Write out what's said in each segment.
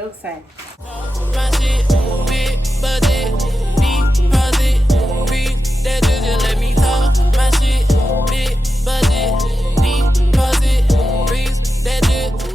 Don't say. My shit, big budget, deposit, freeze, that just let me talk. My shit, big budget, deposit, freeze, that just.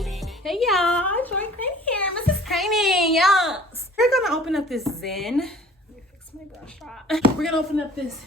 Hey y'all, Joy Craney here, Mrs. Craney, yes. We're gonna open up this Zen. Let me fix my brush shot. We're gonna open up this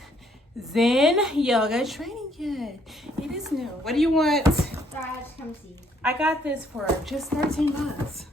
Zen yoga training kit. It is new. What do you want? Just come see. I got this for just 13 bucks.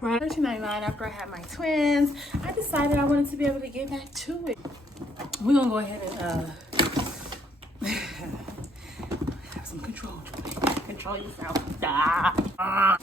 Right, $13.99 after I had my twins. I decided I wanted to be able to get back to it. We're gonna go ahead and have some control. Control yourself. I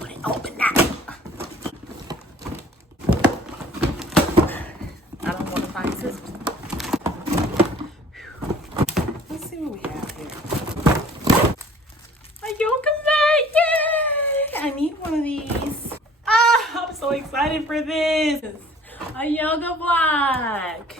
want to open that. I don't want to find scissors. Let's see what we have here. A yoga mat, yay! I need one of these. I'm so excited for this. A yoga block.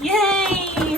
Yay! I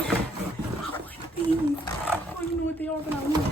like these. I don't even know what they are, but I want.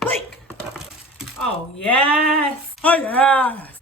Blink! Oh, yes! Oh, yes!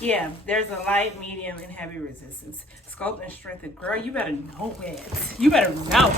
Yeah, there's a light, medium, and heavy resistance. Sculpt and strengthen. Girl, you better know it. You better know.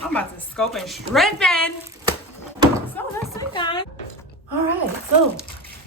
I'm about to sculpt and strengthen. So that's it, guys. All right, so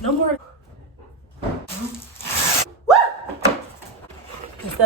no more. Woo!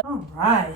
All right.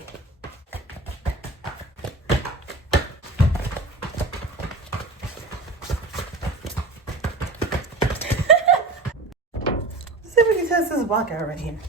Let's see if we can test this block out right here.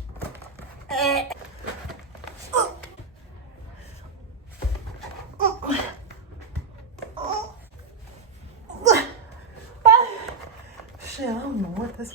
Shit, I don't know what this.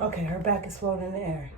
Okay, her back is floating in the air.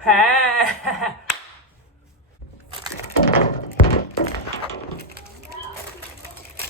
Hey.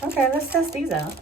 Okay, let's test these out.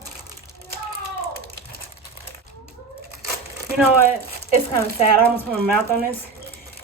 You know what? It's kind of sad. I almost put my mouth on this.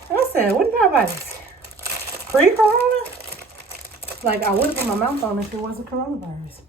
And I said, what did I buy this? Pre-corona? Like, I would have put my mouth on if it wasn't coronavirus.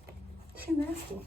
She nasty.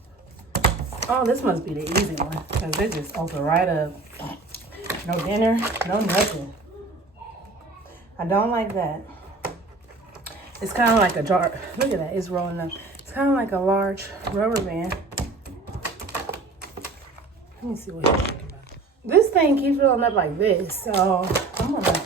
Oh, this must be the easy one. Because it just opened right up. No dinner, no nothing. I don't like that. It's kind of like a jar. Look at that. It's rolling up. It's kind of like a large rubber band. Let me see what you think about it. This thing keeps rolling up like this. So, I'm going to...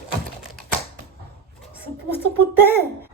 What's up with that?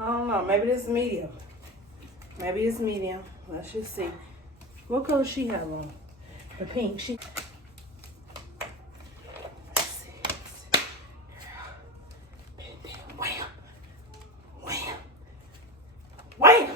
I don't know. Maybe this is medium. Maybe it's medium. Let's just see. What color she have on? The pink. She. Let's see. Wham. Wham. Wham.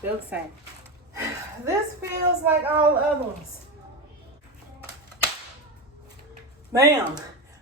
Feels the same. This feels like all the other ones. Bam.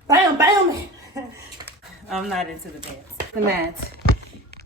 Bam, bam. I'm not into the dance. The mat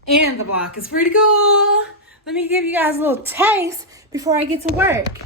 and the block is pretty cool. Let me give you guys a little taste before I get to work.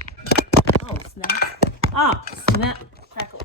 Oh, snap. Oh, snap. Crackle.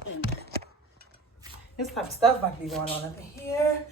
This type of stuff might be going on up in here.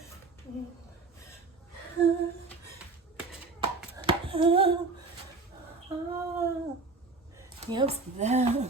Yep, snap.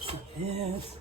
Some this.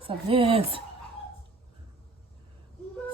Some this.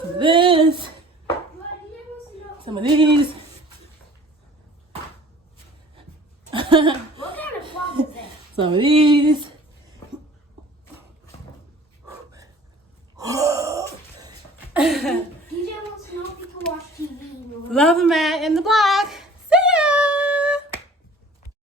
Some of this. Some of these. What kind of clock is that? Some of these. DJ wants to know if you can watch TV. Love the mat and the block.